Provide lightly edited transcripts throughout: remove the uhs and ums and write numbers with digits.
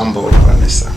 Mambo Vanessa.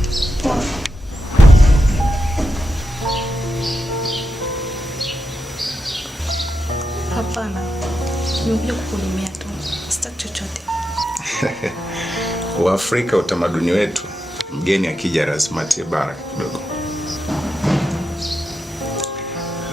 Hapana. Nimekuja kukuhudumia tu. Sitaki chochote. Waafrika utamaduni wetu, mgeni akija lazima atie baraka kidogo.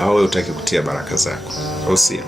Au wewe utaki kutia baraka zako, au sio?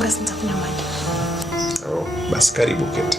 Basi nitakunywa maji. Oh, basi karibu keti.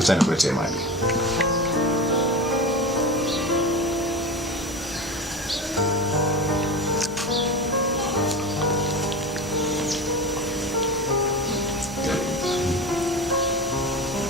Acha nikuletee maji.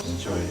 Enjoy.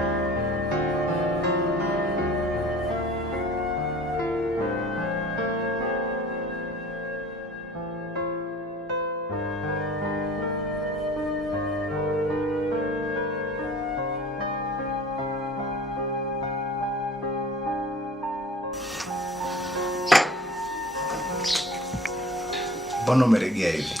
Mbona umeregea hivi?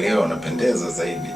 Leo unapendeza zaidi.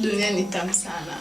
Dunia ni tamu sana.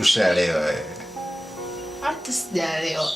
Ushalewa wewe. Hata sijalewa.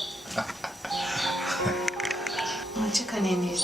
Unacheka nini?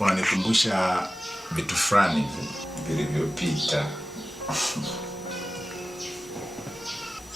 Unanikumbusha vitu fulani vilivyopita.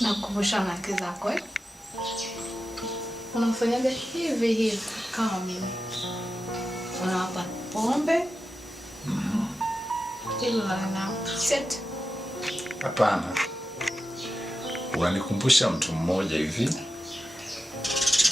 Nakukumbusha mke zako eh? Unafanyaga hivi kama mimi. Unawapa pombe. Hilo na set. Hapana. Unanikumbusha mtu mmoja hivi.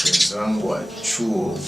Mpenzi wangu wa chuo.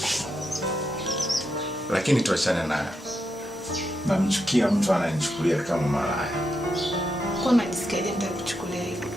Lakini tuachane naye. Namchukia mtu ananichukulia kama malaya. Kwa unajisikiaje mtu akuchukulia hivyo?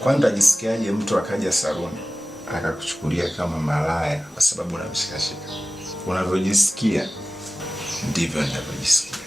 Kwani utajisikiaje mtu akaja saluni akakuchukulia kama malaya kwa sababu unamshikashika? Unavyojisikia ndivyo ninavyojisikia.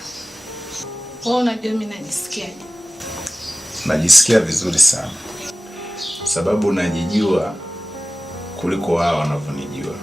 Wewe unajua mimi najisikiaje? Najisikia vizuri sana. Sababu unajijua kuliko wao wanavyonijua.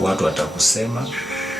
Watu watakusema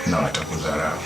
na watakudharau,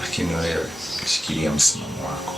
lakini wewe shikilia msimamo wako.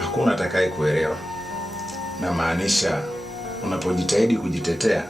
Hakuna atakaye kuelewa. Na maanisha unapojitahidi kujitetea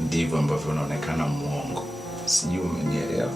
ndivyo ambavyo unaonekana muongo. Sijui umenielewa?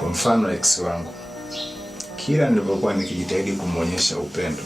Kwa mfano ex wangu, kila nilipokuwa nikijitahidi kumuonyesha upendo,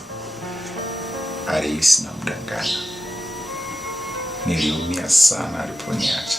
alihisi na mdanganya. Niliumia sana aliponiacha.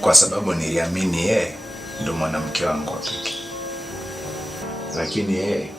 Kwa sababu niliamini yeye ndio mwanamke wangu wa pekee. Lakini yeye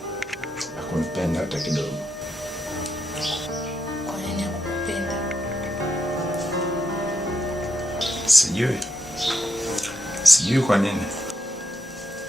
hakunipenda hata kidogo. Kwa nini hakukupenda? Sijui kwa nini.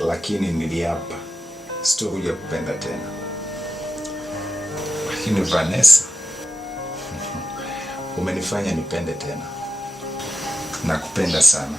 Lakini niliapa sitokuja kupenda tena. Lakini Vanessa, umenifanya nipende tena. Nakupenda sana.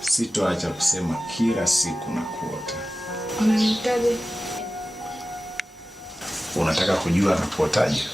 Sitoacha kusema kila siku na kuota. Unanihitaji? Unataka kujua na kuotaje?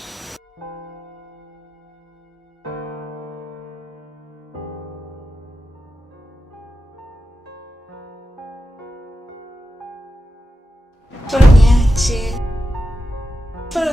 Niache.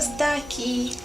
Staki.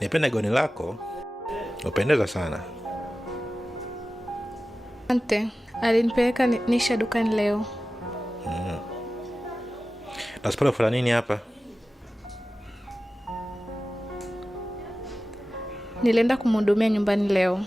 Nipenda gauni lako. Upendeza sana. Asante. Alinipeleka Nisha dukani leo. Nasipala fula nini hapa? Nilienda kumhudumia nyumbani leo.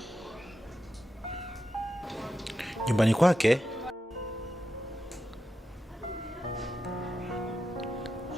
Nyumbani kwake?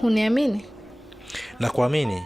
Huniamini? Nakuamini.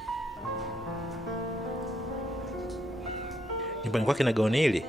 Nyumbani kwake na gauni hili?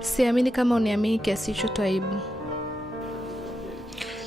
Siamini kama uniamini kiasi hicho Twaibu.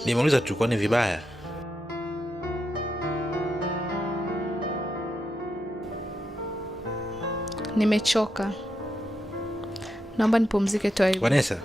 Nimeuliza tu kwani vibaya? Nimechoka. Naomba nipumzike Twaibu. Vanessa.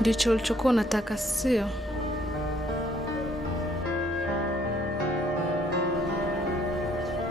Ndicho ulichokuwa unataka, sio?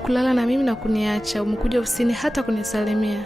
Kulala na mimi na kuniacha, umekuja ofisini hata kunisalimia.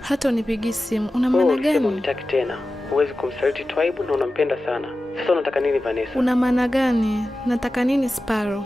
Hata unipigi simu. Una maana gani? Unitaki tena. Huwezi kumsaliti Twaibu na unampenda sana. Sasa unataka nini Vanessa? Una maana gani? Nataka nini Sparrow?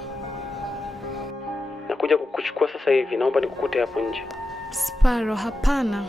Nakuja kukuchukua sasa hivi. Naomba nikukute hapo nje. Sparrow, hapana.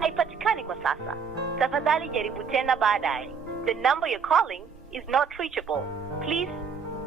haipatikani kwa sasa. Tafadhali jaribu tena baadaye. The number you're calling is not reachable. Please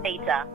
later.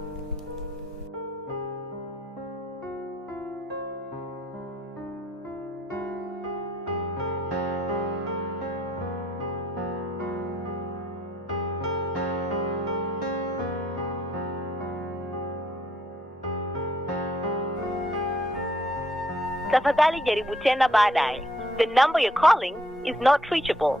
Tafadhali jaribu tena baadaye. The number you're calling is not reachable.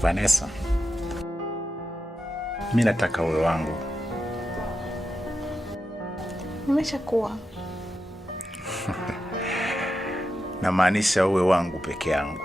Vanessa, mimi nataka uwe wangu. Nimeshakuwa. Namaanisha uwe wangu peke yangu.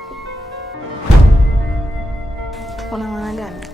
Una maana gani?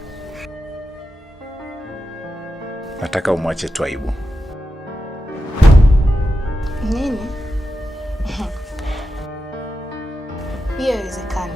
Nataka umwache Twaibu. Nini? Hiyo haiwezekani.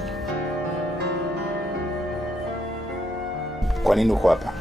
Kwa nini uko hapa?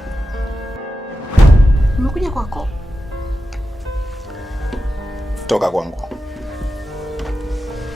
Nimekuja kwako. Toka kwangu.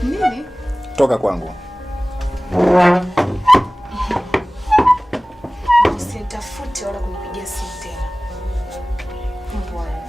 Nini? Toka kwangu. Usitafuti wala kunipigia simu tena. Mbona?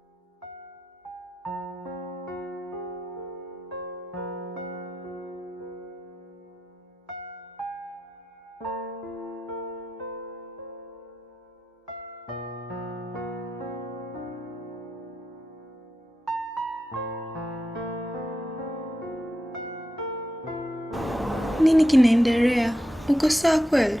Nini kinaendelea? Uko sawa kweli?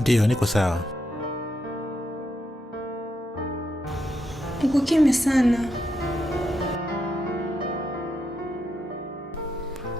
Ndiyo, niko sawa. Uko kimya sana.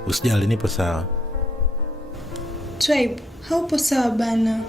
Usijali, nipo sawa. Tribe, haupo sawa bana.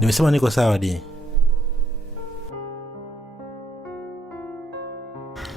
Nimesema niko sawa di.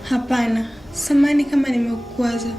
Hapana, samahani kama nimekukwaza.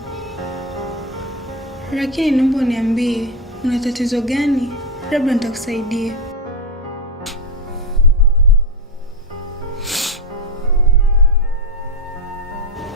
Lakini naomba uniambie, una tatizo gani? Labda nitakusaidia.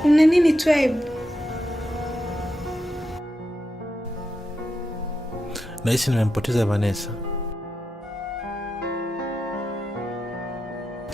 Una nini Tribe? Nahisi nimempoteza Vanessa.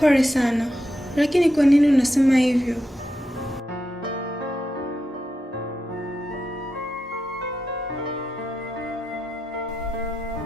Pole sana. Lakini kwa nini unasema hivyo?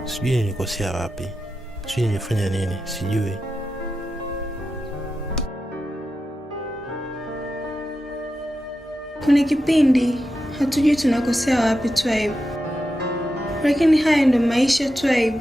Sijui nilikosea wapi. Sijui nimefanya nini, sijui. Kuna kipindi hatujui tunakosea wapi Tribe. Lakini haya ndo maisha Tribe.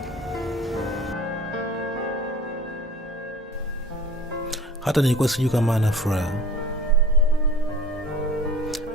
Hata nilikuwa sijui kama ana furaha.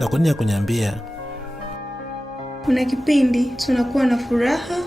Na kwa nini hakuniambia? Kuna kipindi tunakuwa na furaha,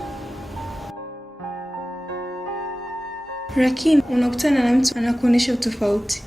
lakini unakutana na mtu anakuonesha utofauti.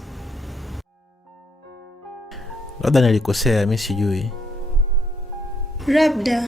Labda nilikosea, mimi sijui. Labda,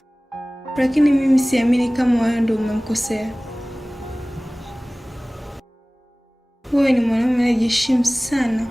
lakini mimi siamini kama wewe ndio umemkosea. Wewe ni mwanamume anayejiheshimu sana.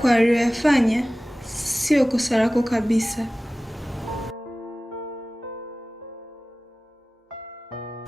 Kwa aliyofanya sio kosa lako kabisa.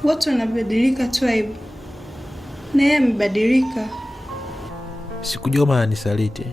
Watu wanabadilika Tribe. Na yeye amebadilika. Sikujua maana nisaliti.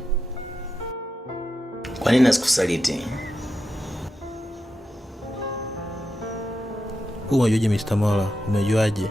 Kwa nini nasikusaliti? Umejuaje Mr. Mola? Umejuaje?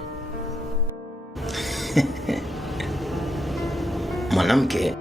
Mwanamke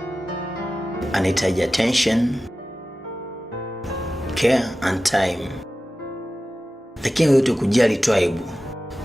anahitaji attention, care and time. Lakini wewe tu kujali Tribe.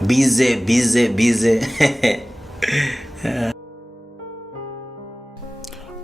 Bize.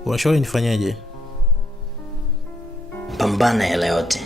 Unashauri nifanyaje? Pambana yale yote.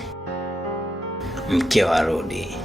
Mkeo arudi.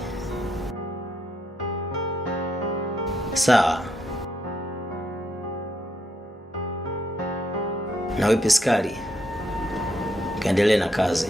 Sawa. Na wewe Piskali, kaendelee na kazi.